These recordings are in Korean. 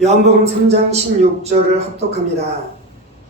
요한복음 3장 16절을 합독합니다.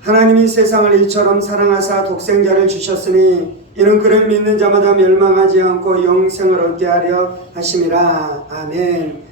하나님이 세상을 이처럼 사랑하사 독생자를 주셨으니 이는 그를 믿는 자마다 멸망하지 않고 영생을 얻게 하려 하심이라. 아멘.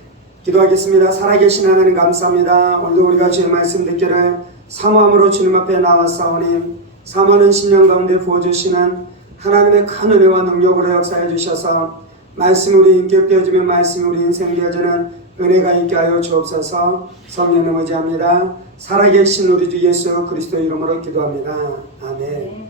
기도하겠습니다. 살아계신 하나님 감사합니다. 오늘도 우리가 주의 말씀 듣기를 사모함으로 주님 앞에 나왔사오니 사모하는 신령 가운데 부어주시는 하나님의 큰 은혜와 능력으로 역사해 주셔서 말씀이 우리 인격되어지며 말씀이 우리 인생 되어지는 은혜가 있게 하여 주옵소서. 성령님 의지합니다. 살아계신 우리 주 예수 그리스도 이름으로 기도합니다. 아멘.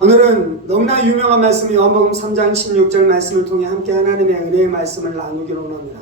오늘은 너무나 유명한 말씀 요한복음 3장 16절 말씀을 통해 함께 하나님의 은혜의 말씀을 나누기로 합니다.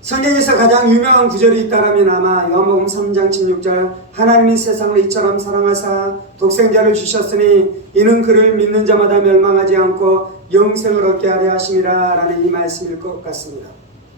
성경에서 가장 유명한 구절이 있다면 아마 요한복음 3장 16절 하나님이 세상을 이처럼 사랑하사 독생자를 주셨으니 이는 그를 믿는 자마다 멸망하지 않고 영생을 얻게 하려 하심이라 라는 이 말씀일 것 같습니다.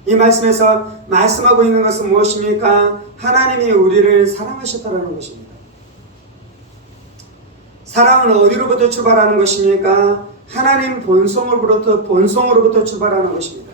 이 말씀에서 말씀하고 있는 것은 무엇입니까? 하나님이 우리를 사랑하셨다는 것입니다. 사랑은 어디로부터 출발하는 것입니까? 하나님 본성으로부터 출발하는 것입니다.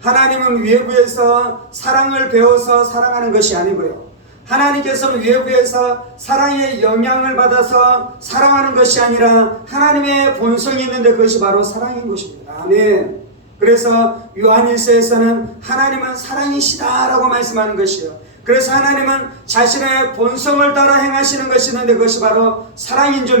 하나님은 외부에서 사랑을 배워서 사랑하는 것이 아니고요. 하나님께서는 외부에서 사랑의 영향을 받아서 사랑하는 것이 아니라 하나님의 본성이 있는데 그것이 바로 사랑인 것입니다. 아멘. 그래서 요한일서에서는 하나님은 사랑이시다라고 말씀하는 것이에요. 그래서 하나님은 자신의 본성을 따라 행하시는 것이 있는데 그것이 바로 사랑인 줄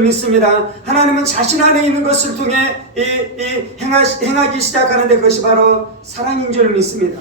믿습니다. 하나님은 자신 안에 있는 것을 통해 행하기 시작하는데 그것이 바로 사랑인 줄 믿습니다.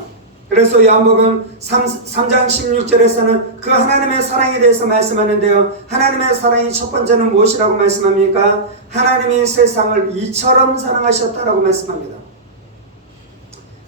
그래서 요한복음 3장 16절에서는 그 하나님의 사랑에 대해서 말씀하는데요. 하나님의 사랑이 첫 번째는 무엇이라고 말씀합니까? 하나님이 세상을 이처럼 사랑하셨다라고 말씀합니다.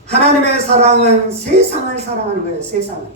하나님의 사랑은 세상을 사랑하는 거예요. 세상을.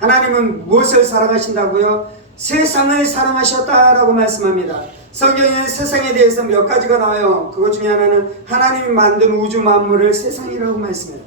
하나님은 무엇을 사랑하신다고요? 세상을 사랑하셨다라고 말씀합니다. 성경에 세상에 대해서 몇 가지가 나와요. 그것 중에 하나는 하나님이 만든 우주 만물을 세상이라고 말씀해요.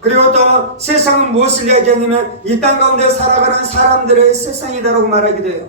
그리고 또 세상은 무엇을 이야기하냐면 이 땅 가운데 살아가는 사람들의 세상이다라고 말하기도 해요.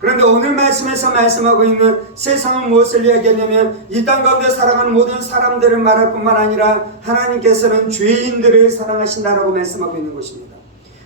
그런데 오늘 말씀에서 말씀하고 있는 세상은 무엇을 이야기하냐면 이 땅 가운데 살아가는 모든 사람들을 말할 뿐만 아니라 하나님께서는 죄인들을 사랑하신다라고 말씀하고 있는 것입니다.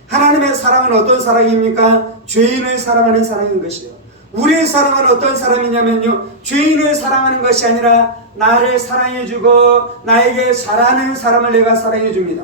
하나님의 사랑은 어떤 사랑입니까? 죄인을 사랑하는 사랑인 것이요. 우리의 사랑은 어떤 사람이냐면요, 죄인을 사랑하는 것이 아니라 나를 사랑해주고 나에게 잘하는 사람을 내가 사랑해줍니다.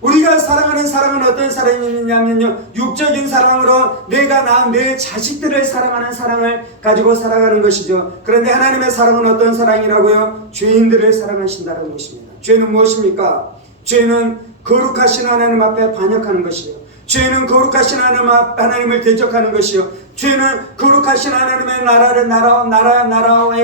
우리가 사랑하는 사랑은 어떤 사랑이냐면요, 육적인 사랑으로 내가 내 자식들을 사랑하는 사랑을 가지고 살아가는 것이죠. 그런데 하나님의 사랑은 어떤 사랑이라고요? 죄인들을 사랑하신다는 것입니다. 죄는 무엇입니까? 죄는 거룩하신 하나님 앞에 반역하는 것이요. 죄는 거룩하신 하나님을 대적하는 것이요. 죄는 거룩하신 하나님의 나라에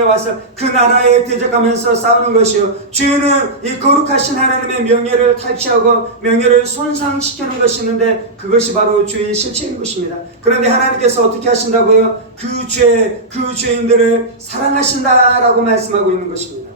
와서 그 나라에 대적하면서 싸우는 것이요. 죄는 이 거룩하신 하나님의 명예를 탈취하고 명예를 손상시키는 것이 있는데 그것이 바로 죄의 실체인 것입니다. 그런데 하나님께서 어떻게 하신다고요? 그 죄인들을 사랑하신다라고 말씀하고 있는 것입니다.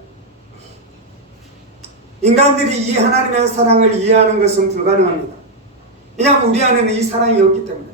인간들이 이 하나님의 사랑을 이해하는 것은 불가능합니다. 왜냐하면 우리 안에는 이 사랑이 없기 때문에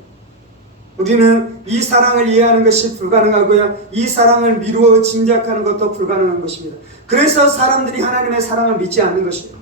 우리는 이 사랑을 이해하는 것이 불가능하고요, 이 사랑을 미루어 짐작하는 것도 불가능한 것입니다. 그래서 사람들이 하나님의 사랑을 믿지 않는 것이에요.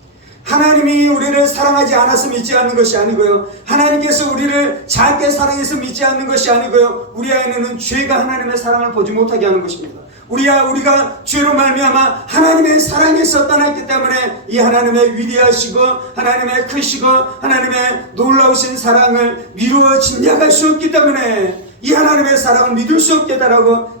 하나님이 우리를 사랑하지 않아서 믿지 않는 것이 아니고요, 하나님께서 우리를 작게 사랑해서 믿지 않는 것이 아니고요, 우리 안에는 죄가 하나님의 사랑을 보지 못하게 하는 것입니다. 우리가 죄로 말미암아 하나님의 사랑에서 떠났기 때문에 이 하나님의 위대하시고 하나님의 크시고 하나님의 놀라우신 사랑을 미루어 짐작할 수 없기 때문에 이 하나님의 사랑을 믿을 수 없겠다라고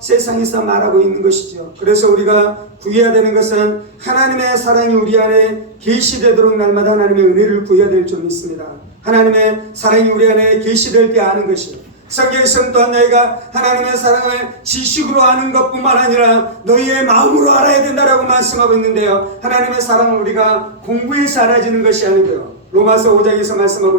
세상에서 말하고 있는 것이죠. 그래서 우리가 구해야 되는 것은 하나님의 사랑이 우리 안에 계시되도록 날마다 하나님의 은혜를 구해야 될 줄 믿습니다. 하나님의 사랑이 우리 안에 계시될 때 아는 것이요, 성경에서는 또한 너희가 하나님의 사랑을 지식으로 아는 것뿐만 아니라 너희의 마음으로 알아야 된다라고 말씀하고 있는데요, 하나님의 사랑은 우리가 공부해서 알아지는 것이 아니고요, 로마서 5장에서 말씀하고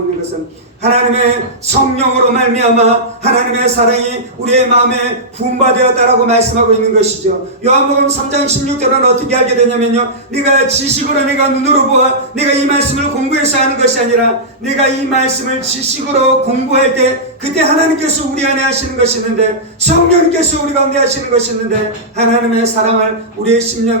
있는 것은 하나님의 성령으로 말미암아 하나님의 사랑이 우리의 마음에 분바되었다라고 말씀하고 있는 것이죠. 요한복음 3장 16절은 어떻게 알게 되냐면요, 네가 지식으로 내가 눈으로 보아 내가 이 말씀을 공부해서 하는 것이 아니라 내가 이 말씀을 지식으로 공부할 때 그때 하나님께서 우리 안에 하시는 것이 있는데, 성령님께서 우리 가운데 하시는 것이 있는데, 하나님의 사랑을 우리의 심령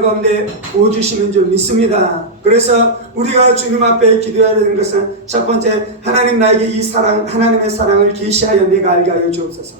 가운데 부어주시는 줄 믿습니다. 그래서 우리가 주님 앞에 기도해야 되는 것은 첫 번째, 하나님 나에게 이 사랑, 하나님의 사랑을 계시하여 내가 알게 하여 주옵소서.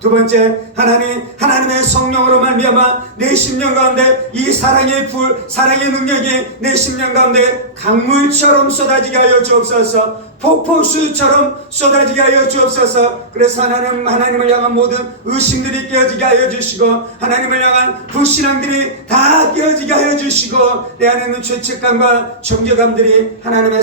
두 번째, 하나님의 성령으로 말미암아 내 심령 가운데 이 사랑의 불, 사랑의 능력이 내 심령 가운데 강물처럼 쏟아지게 하여 주옵소서. 폭포수처럼 쏟아지게 하여 주옵소서. 그래서 하나님을 향한 모든 의심들이 깨어지게 하여 주시고, 하나님을 향한 불신앙들이 다 깨어지게 하여 주시고, 내 안에 있는 죄책감과 정죄감들이 하나님의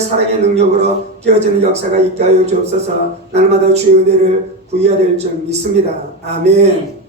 사랑의 능력으로 깨어지는 역사가 있게 하여 주옵소서. 날마다 주의 은혜를 구해야 될 줄 믿습니다. 아멘.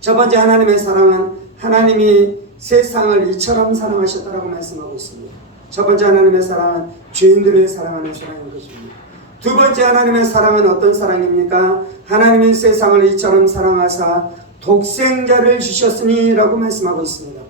첫 번째, 하나님의 사랑은 하나님이 세상을 이처럼 사랑하셨다라고 말씀하고 있습니다. 첫 번째, 하나님의 사랑은 죄인들을 사랑하는 사랑인 것입니다. 두 번째, 하나님의 사랑은 어떤 사랑입니까? 하나님이 세상을 이처럼 사랑하사 독생자를 주셨으니 라고 말씀하고 있습니다.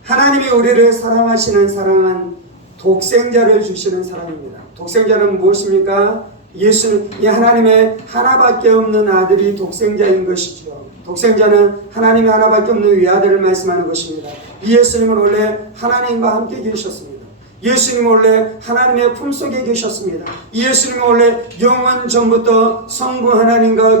하나님이 우리를 사랑하시는 사랑은 독생자를 주시는 사랑입니다. 독생자는 무엇입니까? 이 하나님의 하나밖에 없는 아들이 독생자인 것이죠. 독생자는 하나님의 하나밖에 없는 외아들을 말씀하는 것입니다. 예수님은 원래 하나님과 함께 계셨습니다. 예수님은 원래 하나님의 품속에 계셨습니다. 예수님은 원래 영원 전부터 성부 하나님과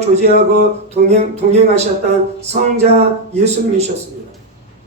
교제하고 동행하셨던 성자 예수님이셨습니다.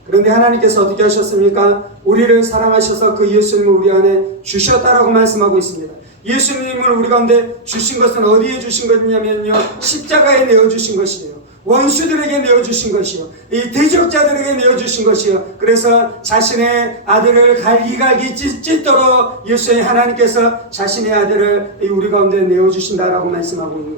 그런데 하나님께서 어떻게 하셨습니까? 우리를 사랑하셔서 그 예수님을 우리 안에 주셨다라고 말씀하고 있습니다. 예수님을 우리 가운데 주신 것은 어디에 주신 것이냐면요, 십자가에 내어주신 것이에요. 원수들에게 내어주신 것이요, 이 대적자들에게 내어주신 것이요. 그래서 자신의 아들을 갈기갈기 찢도록 예수의 하나님께서 자신의 아들을 우리 가운데 내어주신다라고 말씀하고 있는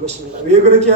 것입니다. 왜 그렇게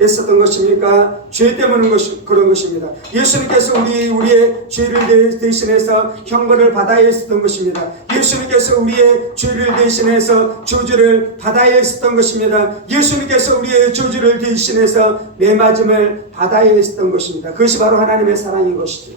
했었던 것입니까? 죄 때문에 그런 것입니다. 예수님께서 우리의 죄를 대신해서 형벌을 받아야 했었던 것입니다. 예수님께서 우리의 죄를 대신해서 저주를 받아야 했었던 것입니다. 예수님께서 우리의 저주를 대신해서 매맞음을 받아야 했었던 것입니다. 그것이 바로 하나님의 사랑인 것이죠.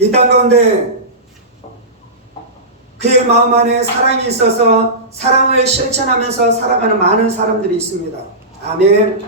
이 땅 가운데 그의 마음 안에 사랑이 있어서 사랑을 실천하면서 살아가는 많은 사람들이 있습니다. 아멘.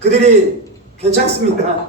그들이 괜찮습니다.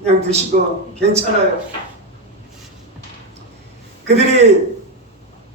그냥 드시고 괜찮아요. 그들이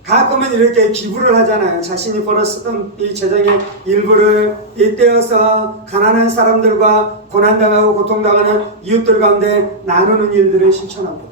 가끔은 이렇게 기부를 하잖아요. 자신이 벌었던 이 재정의 일부를 떼어서 가난한 사람들과 고난당하고 고통당하는 이웃들 가운데 나누는 일들을 실천합니다.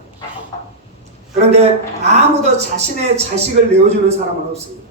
그런데 아무도 자신의 자식을 내어주는 사람은 없습니다.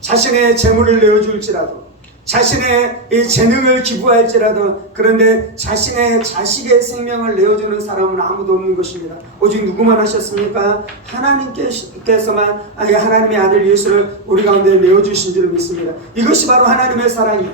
자신의 재물을 내어줄지라도, 자신의 이 재능을 기부할지라도, 그런데 자신의 자식의 생명을 내어주는 사람은 아무도 없는 것입니다. 오직 누구만 하셨습니까? 하나님께서만 하나님의 아들 예수를 우리 가운데 내어주신 줄 믿습니다. 이것이 바로 하나님의 사랑이에요.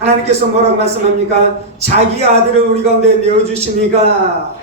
하나님께서 뭐라고 말씀합니까? 자기 아들을 우리 가운데 내어주시니까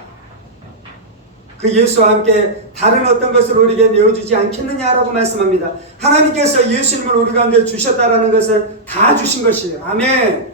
그 예수와 함께 다른 어떤 것을 우리에게 내어주지 않겠느냐라고 말씀합니다. 하나님께서 예수님을 우리 가운데 주셨다라는 것을 다 주신 것이에요. 아멘.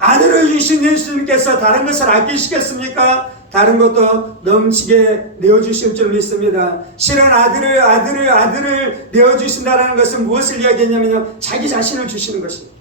아들을 주신 예수님께서 다른 것을 아끼시겠습니까? 다른 것도 넘치게 내어주실 줄 믿습니다. 실은 아들을 내어주신다는 것은 무엇을 이야기했냐면요, 자기 자신을 주시는 것입니다.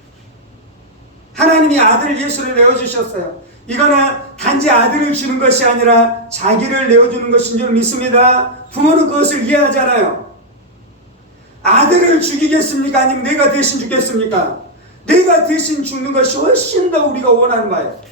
하나님이 아들 예수를 내어주셨어요. 이거는 단지 아들을 주는 것이 아니라 자기를 내어주는 것인 줄 믿습니다. 부모는 그것을 이해하잖아요. 아들을 죽이겠습니까? 아니면 내가 대신 죽겠습니까? 내가 대신 죽는 것이 훨씬 더 우리가 원하는 바예요.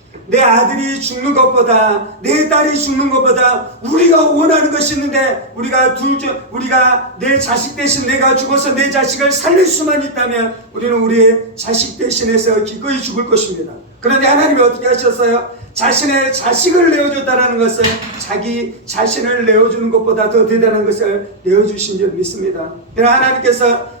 내 아들이 죽는 것보다, 내 딸이 죽는 것보다 우리가 원하는 것이 있는데, 우리가 내 자식 대신 내가 죽어서 내 자식을 살릴 수만 있다면 우리는 우리의 자식 대신해서 기꺼이 죽을 것입니다. 그런데 하나님이 어떻게 하셨어요? 자신의 자식을 내어줬다는 것은 자기 자신을 내어주는 것보다 더 대단한 것을 내어주신 줄 믿습니다. 하나님께서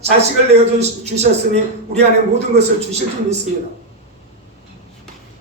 자식을 내어주셨으니 우리 안에 모든 것을 주실 줄 믿습니다.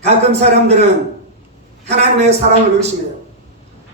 가끔 사람들은 하나님의 사랑을 의심해요.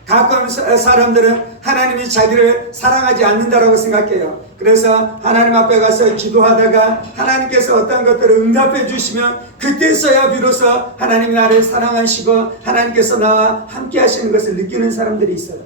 가끔 사람들은 하나님이 자기를 사랑하지 않는다라고 생각해요. 그래서 하나님 앞에 가서 기도하다가 하나님께서 어떤 것들을 응답해 주시면 그때서야 비로소 하나님이 나를 사랑하시고 하나님께서 나와 함께 하시는 것을 느끼는 사람들이 있어요.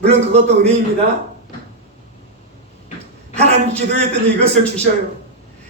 물론 그것도 은혜입니다. 하나님 기도했더니 이것을 주셔요.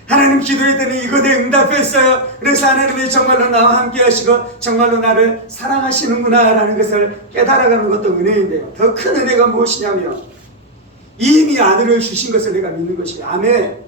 하나님 기도했더니 이것에 응답했어요. 그래서 하나님이 정말로 나와 함께 하시고 정말로 나를 사랑하시는구나 라는 것을 깨달아가는 것도 은혜인데요. 더 큰 은혜가 무엇이냐면 이미 아들을 주신 것을 내가 믿는 것이에요. 아멘.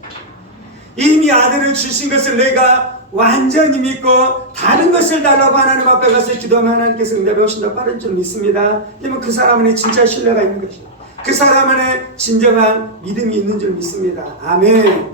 이미 아들을 주신 것을 내가 완전히 믿고 다른 것을 달라고 하나님 앞에 가서 기도하면 하나님께서 응답해 오신다 빠른 줄 믿습니다. 그러면 그 사람 안에 진짜 신뢰가 있는 것이에요. 그 사람 안에 진정한 믿음이 있는 줄 믿습니다. 아멘.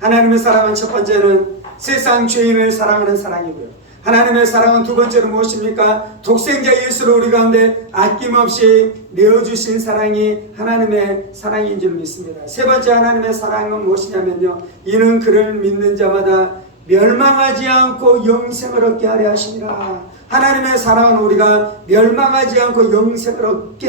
하나님의 사랑은 첫 번째는 세상 죄인을 사랑하는 사랑이고요. 하나님의 사랑은 두 번째는 무엇입니까? 독생자 예수를 우리 가운데 아낌없이 내어주신 사랑이 하나님의 사랑인 줄 믿습니다. 세 번째 하나님의 사랑은 무엇이냐면요, 이는 그를 믿는 자마다 멸망하지 않고 영생을 얻게 하려 하심이라. 하나님의 사랑은 우리가 멸망하지 않고 영생을 얻게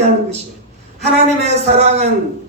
하는 것이에요. 하나님의 사랑은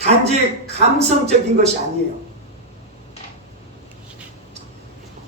단지 감성적인 것이 아니에요.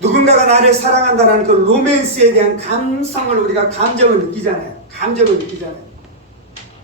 누군가가 나를 사랑한다는 그 로맨스에 대한 감성을 우리가 감정을 느끼잖아요.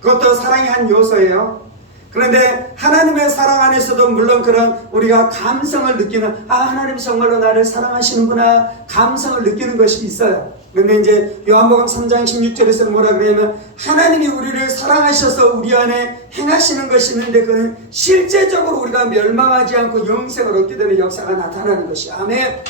그것도 사랑의 한 요소예요. 그런데 하나님의 사랑 안에서도 물론 그런 우리가 감성을 느끼는, 하나님 정말로 나를 사랑하시는구나 감성을 느끼는 것이 있어요. 그런데 이제 요한복음 3장 16절에서는 뭐라 그러냐면 하나님이 우리를 사랑하셔서 우리 안에 행하시는 것이 있는데 그는 실제적으로 우리가 멸망하지 않고 영생을 얻게 되는 역사가 나타나는 것이. 아멘.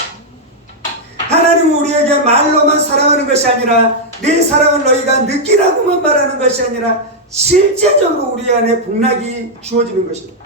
하나님은 우리에게 말로만 사랑하는 것이 아니라 내 사랑을 너희가 느끼라고만 말하는 것이 아니라 실제적으로 우리 안에 복락이 주어지는 것입니다.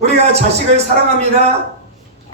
우리가 자식을 사랑합니다.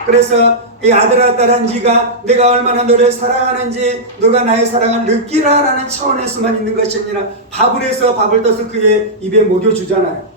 그래서 이 아들아 딸아 네가 내가 얼마나 너를 사랑하는지 너가 나의 사랑을 느끼라 라는 차원에서만 있는 것이 아니라 밥을 해서 밥을 떠서 그의 입에 먹여주잖아요.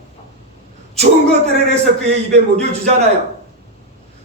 좋은 것들을 해서 그의 입에 먹여주잖아요.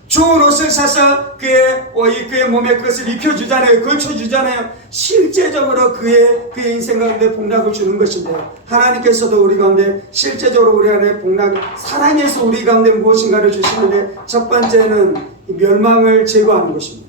좋은 옷을 사서 그의 몸에 그것을 입혀주잖아요. 걸쳐주잖아요. 실제적으로 그의 인생 가운데 복락을 주는 것인데요. 하나님께서도 우리 가운데 실제적으로 우리 안에 복락, 사랑해서 우리 가운데 무엇인가를 주시는데 첫 번째는 멸망을 제거하는 것입니다.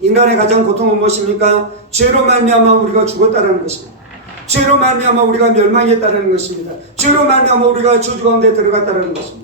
인간의 가장 고통은 무엇입니까? 죄로 말미암아 우리가 죽었다는 것입니다. 죄로 말미암아 우리가 멸망했다는 것입니다. 죄로 말미암아 우리가 저주 가운데 들어갔다는 것입니다.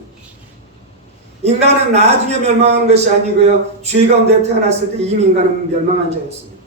인간은 나중에 멸망하는 것이 아니고요, 죄 가운데 태어났을 때 이미 인간은 멸망한 자였습니다.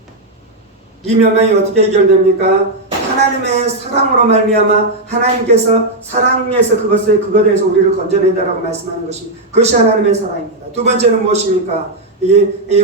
이 멸망이 어떻게 해결됩니까? 하나님의 사랑으로 말미암아 하나님께서 사랑에서 그것에 대해서 우리를 건져낸다라고 말씀하는 것입니다. 그것이 하나님의 사랑입니다. 두 번째는 무엇입니까?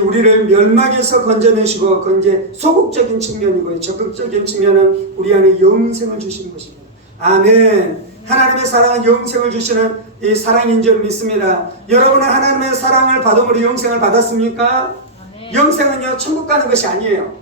우리를 멸망에서 건져내시고 그건 이제 소극적인 측면이고요, 적극적인 측면은 우리 안에 영생을 주시는 것입니다. 아멘. 하나님의 사랑은 영생을 주시는 이 사랑인 줄 믿습니다. 여러분은 하나님의 사랑을 받음으로 영생을 받았습니까? 아멘. 영생은요 천국 가는 것이 아니에요.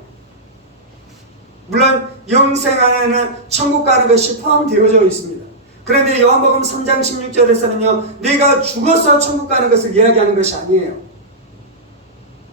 물론 영생 안에는 천국 가는 것이 포함되어져 있습니다. 그런데 요한복음 3장 16절에서는요 내가 죽어서 천국 가는 것을 이야기하는 것이 아니에요.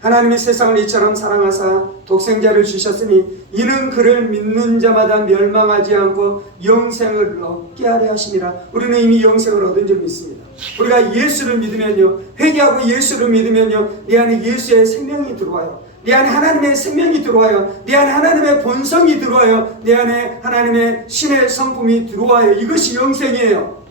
하나님이 세상을 이처럼 사랑하사 독생자를 주셨으니 이는 그를 믿는 자마다 멸망하지 않고 영생을 얻게 하려 하심이라. 우리는 이미 영생을 얻은 줄 믿습니다. 우리가 예수를 믿으면요, 회개하고 예수를 믿으면요, 내 안에 예수의 생명이 들어와요. 내 안에 하나님의 생명이 들어와요. 내 안에 하나님의 본성이 들어와요. 내 안에 하나님의 신의 성품이 들어와요. 이것이 영생이에요.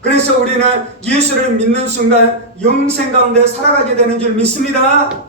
그래서 우리는 예수를 믿는 순간 영생 가운데 살아가게 되는 줄 믿습니다.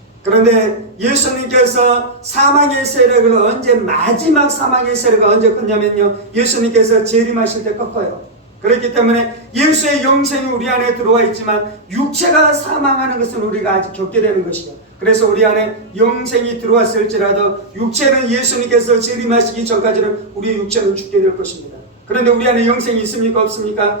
그런데 예수님께서 사망의 세력을 언제, 마지막 사망의 세력을 언제 껐냐면요, 예수님께서 재림하실 때 꺾어요. 그렇기 때문에 예수의 영생이 우리 안에 들어와 있지만 육체가 사망하는 것은 우리가 아직 겪게 되는 것이죠. 그래서 우리 안에 영생이 들어왔을지라도 육체는 예수님께서 재림하시기 전까지는 우리의 육체는 죽게 될 것입니다. 그런데 우리 안에 영생이 있습니까? 없습니까?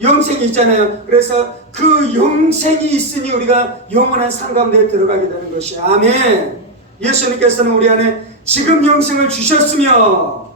영생이 있잖아요. 그래서 그 영생이 있으니 우리가 영원한 산 가운데 들어가게 되는 것이. 아멘. 예수님께서는 우리 안에 지금 영생을 주셨으며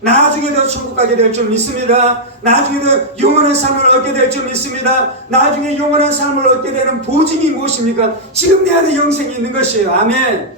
나중에도 천국 가게 될 줄 믿습니다. 나중에도 영원한 삶을 얻게 될 줄 믿습니다. 나중에 영원한 삶을 얻게 되는 보증이 무엇입니까? 지금 내 안에 영생이 있는 것이에요. 아멘.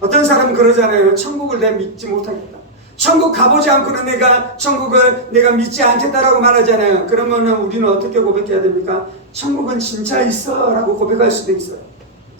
어떤 사람은 그러잖아요. 천국을 내가 믿지 못하겠다. 천국 가보지 않고는 내가 천국을 내가 믿지 않겠다라고 말하잖아요. 그러면 우리는 어떻게 고백해야 됩니까? 천국은 진짜 있어 라고 고백할 수도 있어요.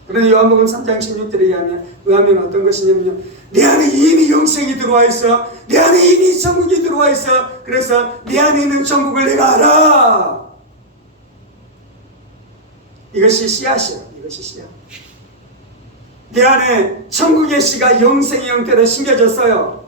그런데 요한복음 3장 16절에 의하면 어떤 것이냐면요, 내 안에 이미 영생이 들어와 있어. 내 안에 이미 천국이 들어와 있어. 그래서 내 안에 있는 천국을 내가 알아. 이것이 씨앗이에요. 이것이 씨앗. 내 안에 천국의 씨가 영생의 형태로 심겨졌어요.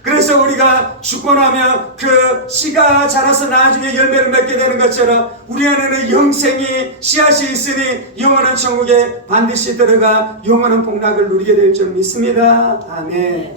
그래서 우리가 죽고 나면 그 씨가 자라서 나중에 열매를 맺게 되는 것처럼 우리 안에는 영생이 씨앗이 있으니 영원한 천국에 반드시 들어가 영원한 복락을 누리게 될 줄 믿습니다. 아멘.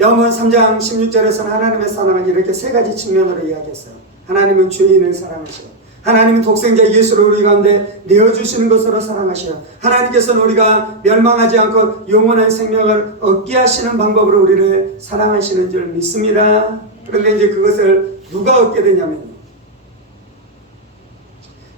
요한복음 3장 16절에서는 하나님의 사랑은 이렇게 세 가지 측면으로 이야기했어요. 하나님은 죄인을 사랑하시고, 하나님은 독생자 예수를 우리 가운데 내어주시는 것으로 사랑하시오. 하나님께서는 우리가 멸망하지 않고 영원한 생명을 얻게 하시는 방법으로 우리를 사랑하시는 줄 믿습니다. 그런데 이제 그것을 누가 얻게 되냐면요,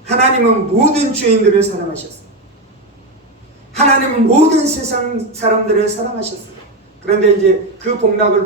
하나님은 모든 죄인들을 사랑하셨어요. 하나님은 모든 세상 사람들을 사랑하셨어요. 그런데 이제 그 복락을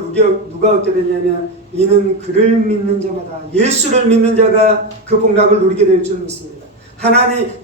누가 얻게 되냐면, 이는 그를 믿는 자마다, 예수를 믿는 자가 그 복락을 누리게 될 줄 믿습니다.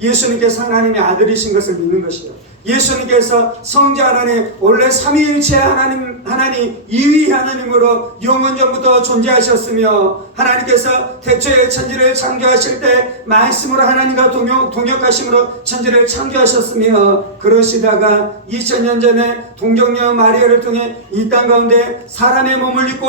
예수님께서 하나님의 아들이신 것을 믿는 것이요, 예수님께서 성자 하나님, 원래 삼위일체 하나님 이위 하나님으로 영원전부터 존재하셨으며, 하나님께서 태초에 천지를 창조하실 때 말씀으로 하나님과 동역하심으로 천지를 창조하셨으며, 그러시다가 2000년 전에 동정녀 마리아를 통해 이 땅 가운데 사람의 몸을 입고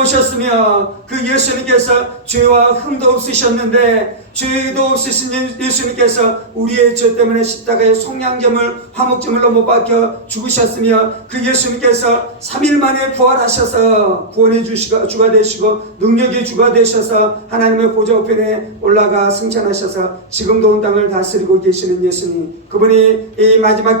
오셨으며, 그 예수님께서 죄와 흠도 없으셨는데 죄도 없으신 예수님께서 우리의 죄 때문에 십자가에 속량제물 화목제물로 못 박혀 죽으셨으며, 그 예수님께서 3일 만에 부활하셔서 구원의 주가 되시고 능력의 주가 되셔서 하나님의 보좌 우편에 올라가 승천하셔서 지금도 온 땅을 다스리고 계시는 예수님, 그분이 이 마지막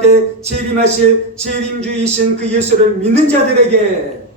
때 재림하실 재림주이신 그 예수를 믿는 자들에게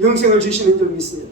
영생을 주시는 줄 믿습니다.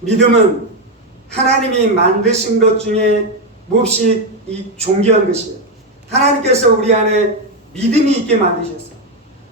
믿음은 하나님이 만드신 것 중에 몹시 존귀한 것이에요. 하나님께서 우리 안에 믿음이 있게 만드셨어요.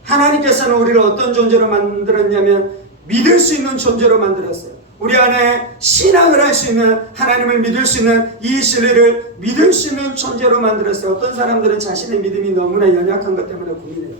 하나님께서는 우리를 어떤 존재로 만들었냐면 믿을 수 있는 존재로 만들었어요. 우리 안에 신앙을 할 수 있는, 하나님을 믿을 수 있는, 이 진리를 믿을 수 있는 존재로 만들었어요. 어떤 사람들은 자신의 믿음이 너무나 연약한 것 때문에 고민해요.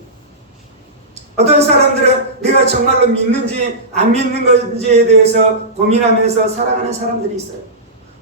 어떤 사람들은 내가 정말로 믿는지 안 믿는 건지에 대해서 고민하면서 살아가는 사람들이 있어요.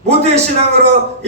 모태신앙으로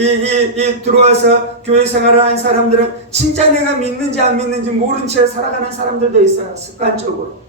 들어와서 교회 생활을 하는 사람들은 진짜 내가 믿는지 안 믿는지 모른 채 살아가는 사람들도 있어요. 습관적으로.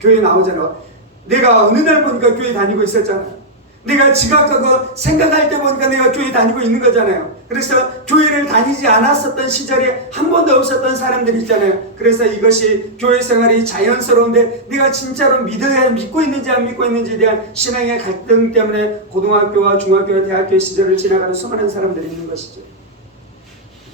교회 나오잖아. 내가 어느 날 보니까 교회 다니고 있었잖아요. 내가 지각하고 생각할 때 보니까 내가 교회 다니고 있는 거잖아요. 그래서 교회를 다니지 않았었던 시절에 한 번도 없었던 사람들이 있잖아요. 그래서 이것이 교회 생활이 자연스러운데 내가 진짜로 믿고 있는지 안 믿고 있는지에 대한 신앙의 갈등 때문에 고등학교와 중학교와 대학교 시절을 지나가는 수많은 사람들이 있는 것이죠.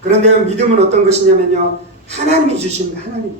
그런데 믿음은 어떤 것이냐면요, 하나님이 주신 하나님,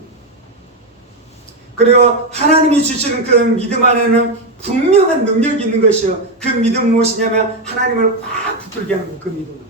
그리고 하나님이 주시는 그 믿음 안에는 분명한 능력이 있는 것이요, 그 믿음은 무엇이냐면 하나님을 확 붙들게 하는 거예요. 그 믿음은,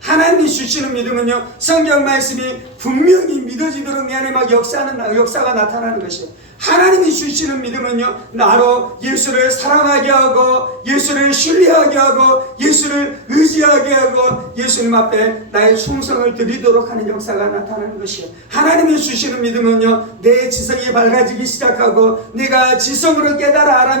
하나님이 주시는 믿음은요, 성경 말씀이 분명히 믿어지도록 내 안에 막 역사가 나타나는 것이요, 하나님이 주시는 믿음은요, 나로 예수를 사랑하게 하고 예수를 신뢰하게 하고 예수를 의지하게 하고 예수님 앞에 나의 충성을 드리도록 하는 역사가 나타나는 것이요, 하나님이 주시는 믿음은요, 내 지성이 밝아지기 시작하고 내가 지성으로 깨달아 알아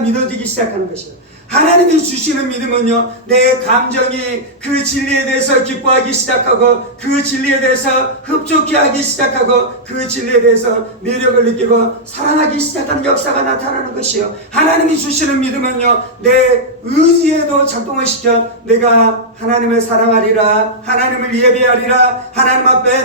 믿어지기 시작하는 것이요, 하나님이 주시는 믿음은요, 내 감정이 그 진리에 대해서 기뻐하기 시작하고 그 진리에 대해서 흡족해 하기 시작하고 그 진리에 대해서 매력을 느끼고 사랑하기 시작하는 역사가 나타나는 것이요, 하나님이 주시는 믿음은요, 내 의지에도 작동을 시켜 내가 하나님을 사랑하리라, 하나님을 예배하리라, 하나님 앞에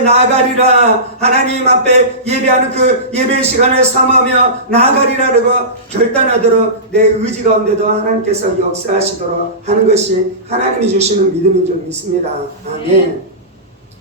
나아가리라, 하나님 앞에 예배하는 그 예배의 시간을 삼으며 나아가리라고 결단하도록 내 의지 가운데도 하나님께서 역사하시도록 하는 것이 하나님이 주시는 믿음인 줄 믿습니다. 아멘.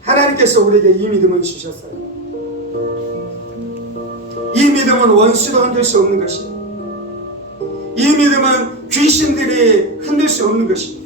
하나님께서 우리에게 이 믿음을 주셨어요. 믿음은 원수도 흔들 수 없는 것이에요. 이 믿음은 귀신들이 흔들 수 없는 것이에요.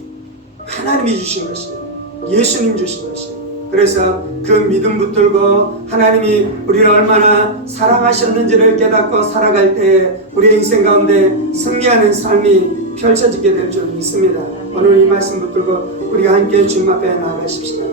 하나님이 주신 것이에요. 예수님 주신 것이에요. 그래서 그 믿음 붙들고 하나님이 우리를 얼마나 사랑하셨는지를 깨닫고 살아갈 때 우리의 인생 가운데 승리하는 삶이 펼쳐지게 될 줄 믿습니다. 오늘 이 말씀 붙들고 우리가 함께 주님 앞에 나아가십시다.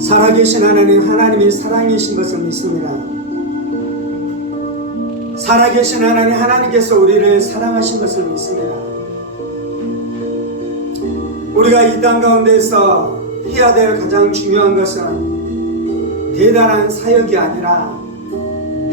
살아계신 하나님, 하나님이 사랑이신 것을 믿습니다. 살아계신 하나님, 하나님께서 우리를 사랑하신 것을 믿습니다. 우리가 이 땅 가운데서 해야 될 가장 중요한 것은 대단한 사역이 아니라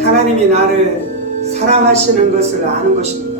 하나님이 나를 사랑하시는 것을 아는 것입니다.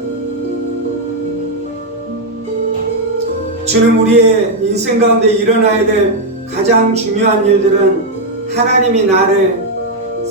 주는 우리의 인생 가운데 일어나야 될 가장 중요한 일들은 하나님이 나를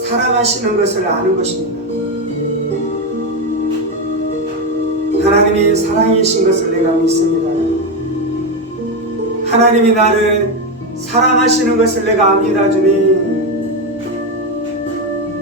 사랑하시는 것을 아는 것입니다. 하나님이 사랑이신 것을 내가 믿습니다. 하나님이 나를 사랑하시는 것을 내가 압니다, 주님.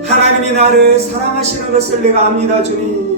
하나님이 나를 사랑하시는 것을 내가 압니다, 주님.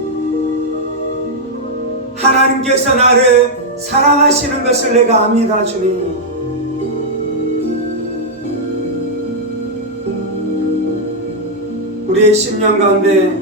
하나님께서 나를 사랑하시는 것을 내가 압니다, 주님. 우리의 심령 가운데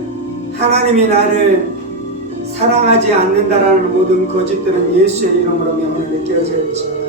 하나님이 나를 사랑하지 않는다라는 모든 거짓들은 예수의 이름으로 명령을 깨어져야 되잖아요.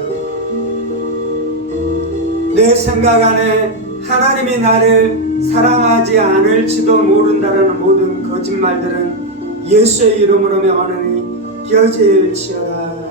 내 생각 안에 하나님이 나를 사랑하지 않을지도 모른다라는 모든 거짓말들은 예수의 이름으로 명하노니 깨어질지어다.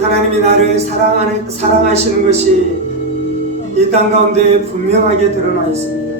하나님이 나를 사랑하시는 것이 이 땅 가운데 분명하게 드러나 있습니다.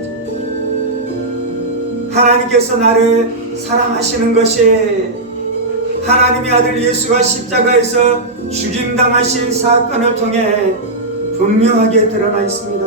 하나님께서 나를 사랑하시는 것이 하나님의 아들 예수가 십자가에서 죽임당하신 사건을 통해 분명하게 드러나 있습니다.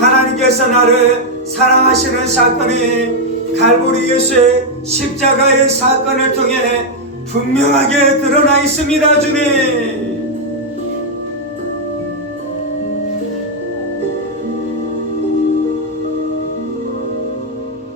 하나님께서 나를 사랑하시는 사건이 갈보리 예수의 십자가의 사건을 통해 분명하게 드러나 있습니다, 주님.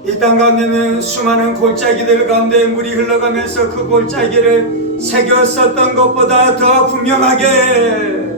이 땅 가운데는 수많은 골짜기들 가운데 물이 흘러가면서 그 골짜기를 새겼었던 것보다 더 분명하게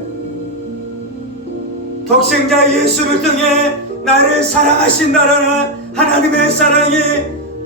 독생자 예수를 통해 나를 사랑하신다라는 하나님의 사랑이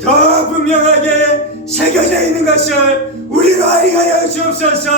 더 분명하게 새겨져 있는 것을 우리로 알게 하여 주옵소서.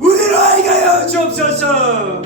우리로 알게 하여 주옵소서.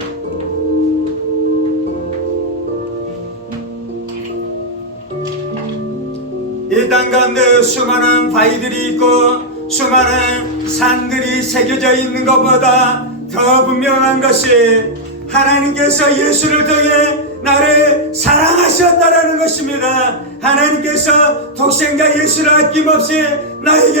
이 땅 가운데 수많은 바위들이 있고 수많은 산들이 새겨져 있는 것보다 더 분명한 것이 하나님께서 예수를 통해 나를 사랑하셨다라는 것입니다. 하나님께서 독생자 예수를 아낌없이 나에게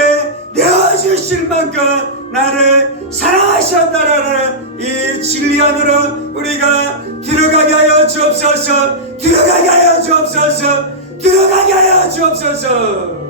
내어주실 만큼 나를 사랑하셨다라는 이 진리 안으로 우리가 들어가게 하여 주옵소서. 들어가게 하여 주옵소서. 들어가게 하여 주옵소서.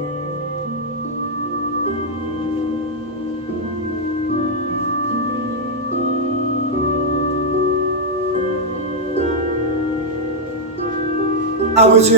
아버지,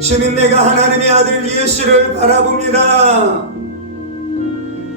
주님, 내가 하나님의 아들 예수를 바라봅니다.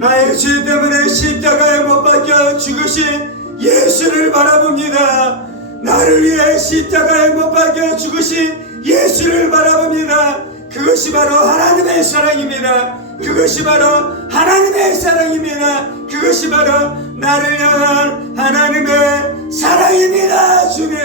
나의 죄 때문에 십자가에 못 박혀 죽으신 예수를 바라봅니다. 나를 위해 십자가에 못 박혀 죽으신 예수를 바라봅니다. 그것이 바로 하나님의 사랑입니다. 그것이 바로 하나님의 사랑입니다. 그것이 바로 나를 향한 하나님의 사랑입니다. 주님,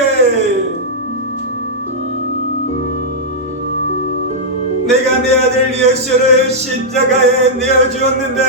내가 내 아들 예수를 십자가에 내어주었는데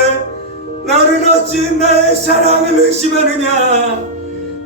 너는 어찌 나의 사랑을 의심하느냐.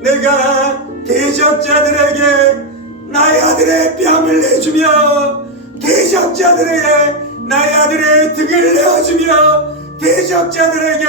내가 대적자들에게 나의 아들의 뺨을 내주며 대적자들에게 나의 아들의 등을 내어주며 대적자들에게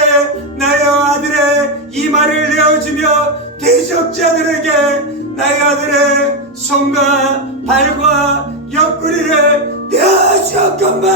나의 아들의 이마를 내어주며 대적자들에게 나의 아들의 손과 발과 옆구리를 떼어주었건만.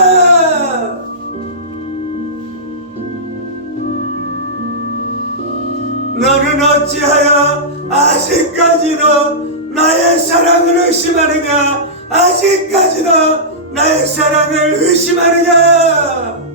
너는 어찌하여 아직까지도 나의 사랑을 의심하느냐? 아직까지도 나의 사랑을 의심하느냐?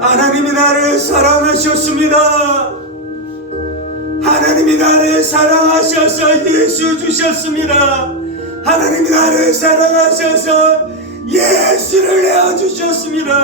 하나님이 나를 사랑하셨습니다. 하나님이 나를 사랑하셔서 예수 주셨습니다. 하나님이 나를 사랑하셔서 예수를 내어주셨습니다.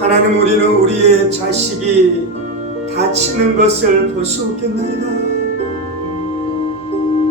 하나님, 우리는 우리의 자식이 다치는 것을 볼 수 없겠나이다.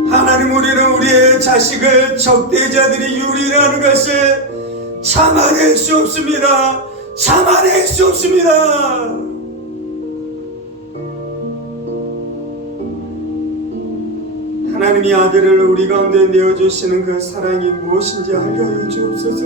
하나님, 우리는 우리의 자식을 적대자들이 유리라는 것을 참아낼 수 없습니다. 참아낼 수 없습니다. 하나님이 아들을 우리 가운데 내어주시는 그 사랑이 무엇인지 알게 하여 주옵소서.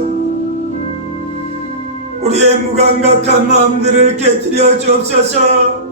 우리의 무감각한 마음들을 깨뜨려 주옵소서.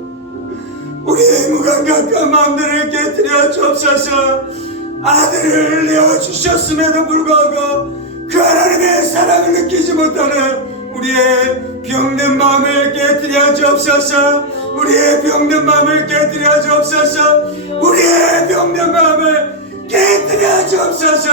우리의 무감각한 마음들을 깨뜨려 주옵소서. 아들을 내어주셨음에도 불구하고 그 하나님의 사랑을 느끼지 못하는 우리의 병든 마음을 깨뜨려 주옵소서. 우리의 병든 마음을 깨뜨려 주옵소서. 우리의 병든 마음을 깨뜨려 주옵소서.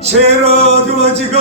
죄로 어두워지고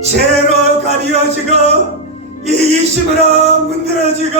죄로 가리워지고 이기심으로 문드러지고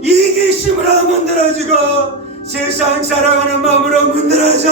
이기심으로 문드러지고 세상 사랑하는 마음으로 문드러져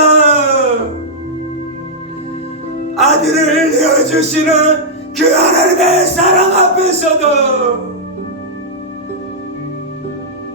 아들을 내어주시는 그 하나님의 사랑 앞에서도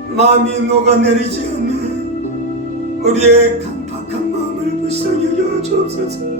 마음이 녹아내리지 않는 우리의 강팍한 마음을 불쌍히 여겨 주옵소서.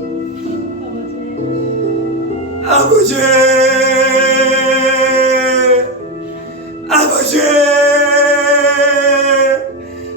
아버지, 아버지,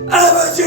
아버지,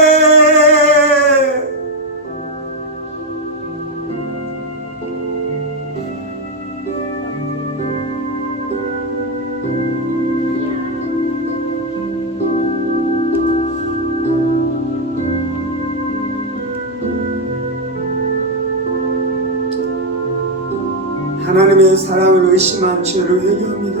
하나님의 사랑을 의심한 죄를 회개합니다.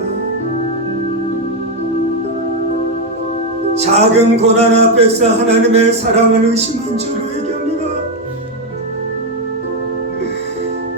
작은 고난 앞에서 하나님의 사랑을 의심한 죄를 회개합니다.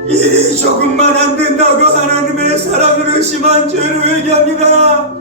일이 조금만 안 된다고 하나님의 사랑을 의심한 죄를 회개합니다.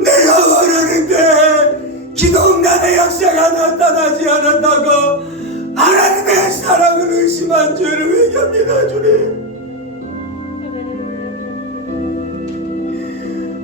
내가 원하는데 기도응답의 역사가 나타나지 않았다고 하나님의 사랑을 의심한 죄를 회개합니다. 주님,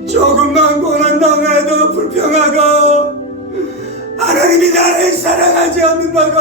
조금만 고난당해도 불평하고 하나님이 나를 사랑하지 않는다고,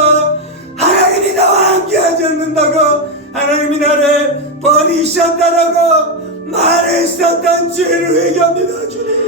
하나님이 나와 함께하지 않는다고, 하나님이 나를 버리셨다라고 말했었던 죄를 회개합니다. 주님,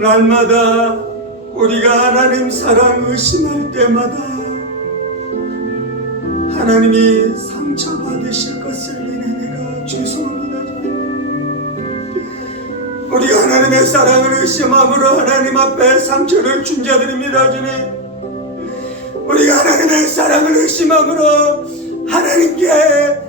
날마다 우리가 하나님 사랑 의심할 때마다 하나님이 상처받으실 것을 인해 내가 죄송합니다. 우리가 하나님의 사랑을 의심함으로 하나님 앞에 상처를 준 자들입니다. 주님, 우리가 하나님의 사랑을 의심함으로 하나님께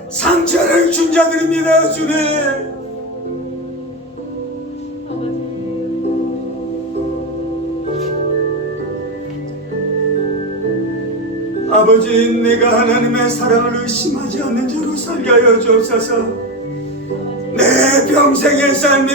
상처를 준 자들입니다. 주님, 아버지, 내가 하나님의 사랑을 의심하지 않는 자로 살게 하여 주옵소서. 내 평생의 삶이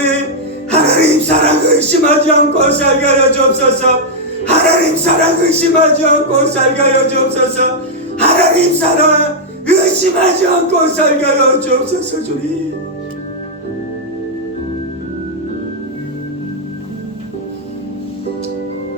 하나님 사랑 의심하지 않고 살게 하여 주옵소서. 하나님 사랑 의심하지 않고 살게 하여 주옵소서. 하나님 사랑 의심하지 않고 살게 하여 주옵소서. 주님,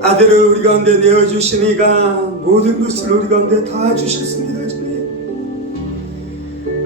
아들을 우리 가운데 내어주시니까 모든 것을 우리 가운데 다 주셨습니다. 주님,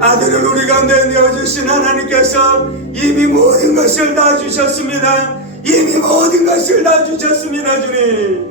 아들을 우리 가운데 내어주신 하나님께서 이미 모든 것을 다 주셨습니다. 이미 모든 것을 다 주셨습니다. 주님,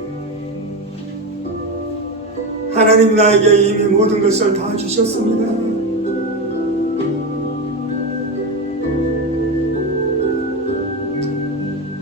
하나님 나에게 이미 모든 것을 다 주셨습니다.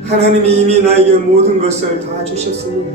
하나님이 이미 나에게 모든 것을 다 주셨습니다.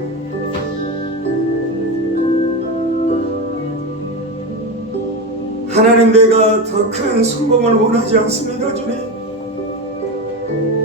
하나님, 내가 더 큰 성공을 원하지 않습니다. 주님,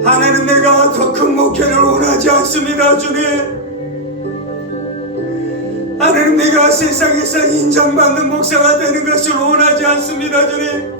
하나님, 내가 더 큰 목회를 원하지 않습니다. 주님, 하나님, 내가 세상에서 인정받는 목사가 되는 것을 원하지 않습니다. 주님,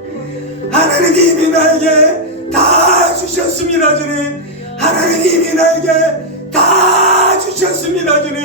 하나님 이미 나에게 다 주셨습니다. 주님, 하나님 이미 나에게 다 주셨습니다. 주님,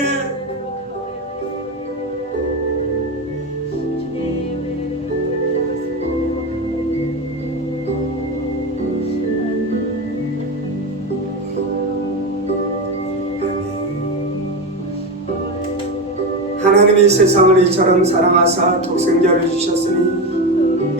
하나님이 세상을 이처럼 사랑하사 독생자를 주셨으니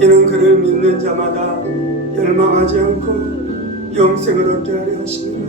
이는 그를 믿는 자마다 멸망하지 않고 영생을 얻게 하려 하시니라.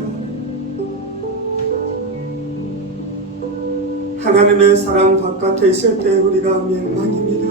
하나님의 사랑 바깥에 있을 때 우리가 멸망입니다.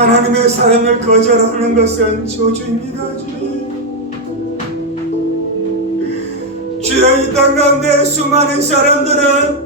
하나님의 사랑을 거절하는 것은 저주입니다. 주여, 이 땅 가운데 수많은 사람들은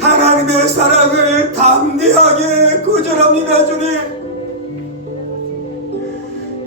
하나님의 사랑을 담대하게 거절합니다. 주님,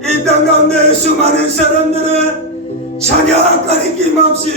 이 땅 가운데 수많은 사람들은 전혀 거리낌 없이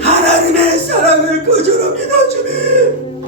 하나님의 사랑을 거절합니다. 주님,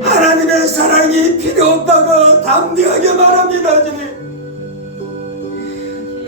하나님의 사랑이 필요 없다고 담대하게 말합니다. 주님,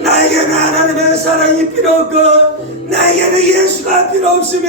나에게는 하나님의 사랑이 필요 없고 나에게는 예수가 필요 없으며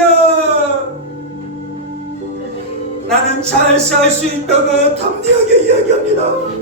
나는 잘 살 수 있다고 담대하게 이야기합니다.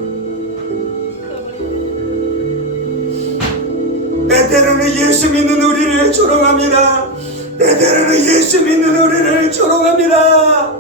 때때로는 예수 믿는 우리를 조롱합니다. 때때로는 예수 믿는 우리를 조롱합니다.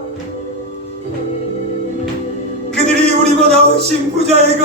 그들이 우리보다 훨씬 부자이고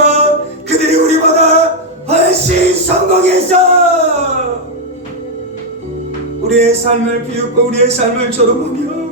그들이 우리보다 훨씬 성공해서 우리의 삶을 비웃고 우리의 삶을 조롱하며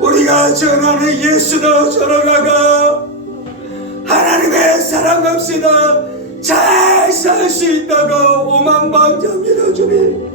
우리가 전하는 예수도 조롱하고 하나님의 사랑 없이도 잘 살 수 있다고 오만방자합니다. 주님,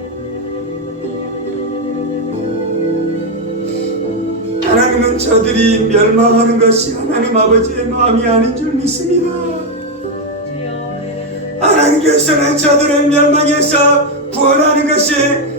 하나님은 저들이 멸망하는 것이 하나님 아버지의 마음이 아닌 줄 믿습니다. 하나님께서는 저들을 멸망해서 구원하는 것이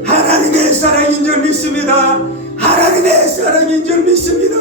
하나님의 사랑인 줄 믿습니다. 하나님의 사랑인 줄 믿습니다.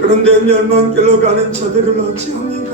그런데 멸망길로 가는 저들을 어찌합니까?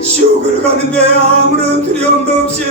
지옥을 가는데 아무런 두려움도 없이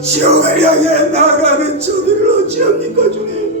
지옥을 향해 나아가는 저들을 어찌합니까? 주님,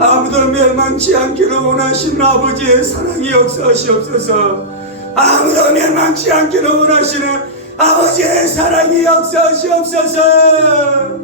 아무도 멸망치 않기를 원하시는 아버지의 사랑이 역사하시옵소서. 아무도 멸망치 않기를 원하시는 아버지의 사랑이 역사하시옵소서.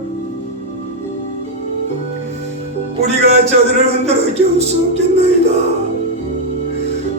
우리가 저들을 흔들어 깨울 수 없겠나이다.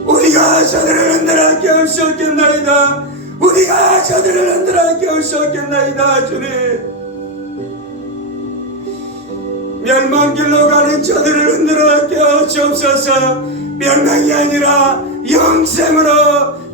우리가 저들을 흔들어 깨울 수 없겠나이다. 우리가 저들을 흔들어 깨울 수 없겠나이다. 주님, 멸망길로 가는 저들을 흔들어 깨워 주옵소서. 멸망이 아니라 영생으로,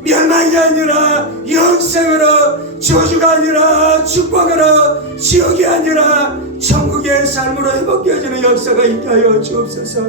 멸망이 아니라 영생으로, 저주가 아니라 축복으로, 지옥이 아니라 천국의 삶으로 회복되어지는 역사가 있게 하여 주옵소서.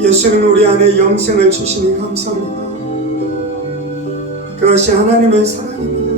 예수는 우리 안에 영생을 주시니 감사합니다. 그것이 하나님의 사랑입니다.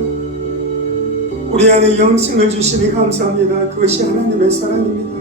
우리 안에 영생을 주시니 감사합니다. 그것이 하나님의 사랑입니다.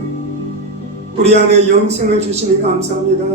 우리 안에 영생을 주시니 감사합니다.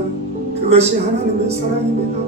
그것이 하나님의 사랑입니다.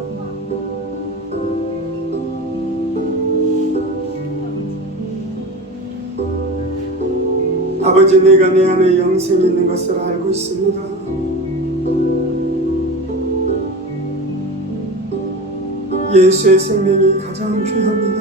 아버지, 내가 내 안에 영생이 있는 것을 알고 있습니다. 예수의 생명이 가장 귀합니다.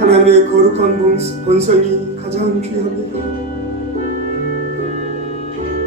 하나님의 거룩한 본성이 가장 귀합니다.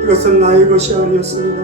이것은 나의 것이 아니었습니다.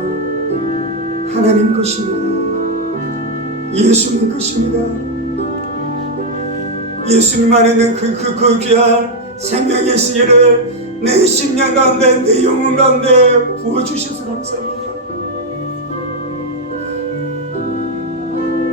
하나님 것입니다. 예수님 것입니다. 예수님 안에 있는 그 귀한 생명의 씨를 내 심령 가운데, 내 영혼 가운데 부어주셔서 감사합니다.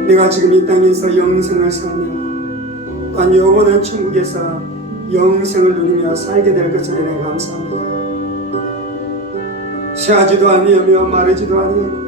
내가 지금 이 땅에서 영생을 살며 또한 영원한 천국에서 영생을 누리며 살게 될 것을 내가 감사합니다. 쇠하지도 아니하며 마르지도 아니하고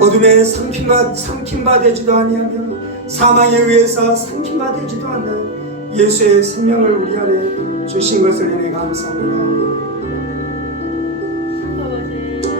어둠에 삼킴바 되지도 아니하며 사망에 의해서 삼킴바 되지도 않는 예수의 생명을 우리 안에 주신 것을 내가 감사합니다.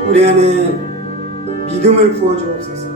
우리 안에 믿음을 부어주옵소서.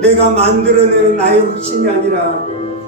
내가 만들어내는 나의 확신이 아니라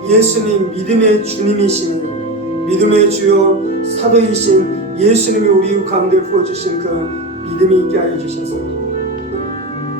예수님 믿음의 주님이신, 믿음의 주요 사도이신 예수님이 우리 가운데 부어주신 그 믿음이 있게 하여 주셔서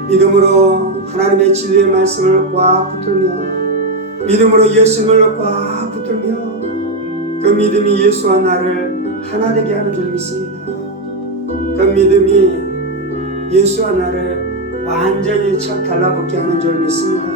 믿음으로 하나님의 진리의 말씀을 꽉 붙들며, 믿음으로 예수님을 꽉 붙들며 그 믿음이 예수와 나를 하나 되게 하는 줄 믿습니다. 그 믿음이 예수와 나를 완전히 착 달라붙게 하는 줄 믿습니다.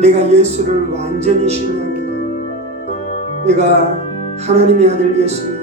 내가 예수를 완전히 신뢰합니다. 내가 하나님의 아들 예수님,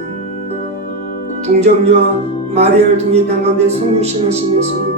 동정녀 마리아를 통해 이 땅 가운데 성육신하신 예수님,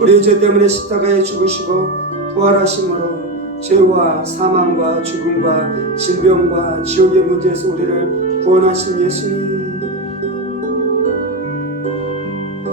우리의 죄 때문에 십자가에 죽으시고 부활하심으로 죄와 사망과 죽음과 질병과 지옥의 문제에서 우리를 구원하신 예수님,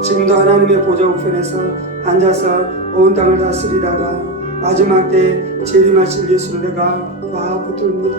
지금도 하나님의 보좌 우편에서 앉아서 온 땅을 다스리다가 마지막 때에 재림하실 예수를 내가 꽉 붙듭니다.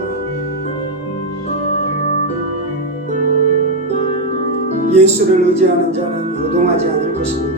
예수를 의지하는 자는 요동하지 않을 것입니다.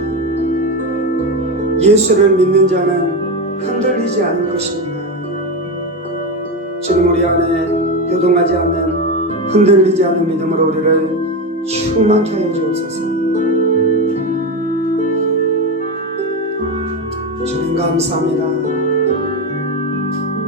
예수를 믿는 자는 흔들리지 않을 것입니다. 주님, 우리 안에 요동하지 않는, 흔들리지 않는 믿음으로 우리를 충만케 하여 주옵소서. 주님 감사합니다.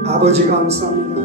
아버지 감사합니다.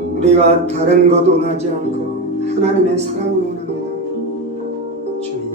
우리가 다른 것 원하지 않고 하나님의 사랑을 원합니다. 주님,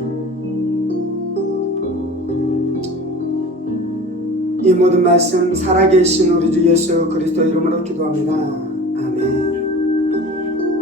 이 모든 말씀 살아계신 우리 주 예수 그리스도 이름으로 기도합니다. 아멘.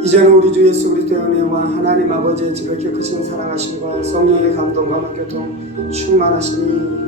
이제는 우리 주 예수 그리스도의 은혜와 하나님 아버지의 지극히 크신 사랑하심과 성령의 감동과 교통 충만하시니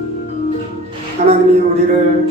하나님이 우리를,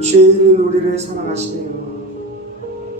죄인인 우리를 사랑하시며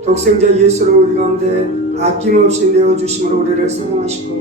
독생자 예수를 우리 가운데 아낌없이 내어주심으로 우리를 사랑하시고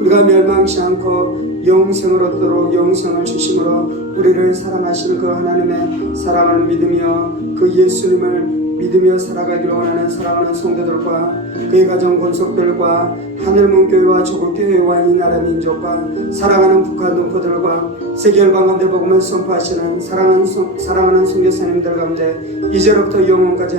우리가 멸망치 않고 영생을 얻도록 영생을 주심으로 우리를 사랑하시는 그 하나님의 사랑을 믿으며 그 예수님을 믿으며 살아가기를 원하는 사랑하는 성도들과 그의 가정 권속들과 하늘문교회와 조국교회와 이 나라 민족과 살아가는 북한 동포들과 세계 열방 가운데 복음을 선포하시는 사랑하는 선교사님들 가운데 이제로부터 영원까지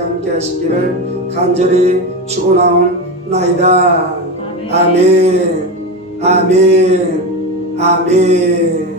함께 하시기를 간절히 축원하옵나이다. 아멘. 아멘. 아멘.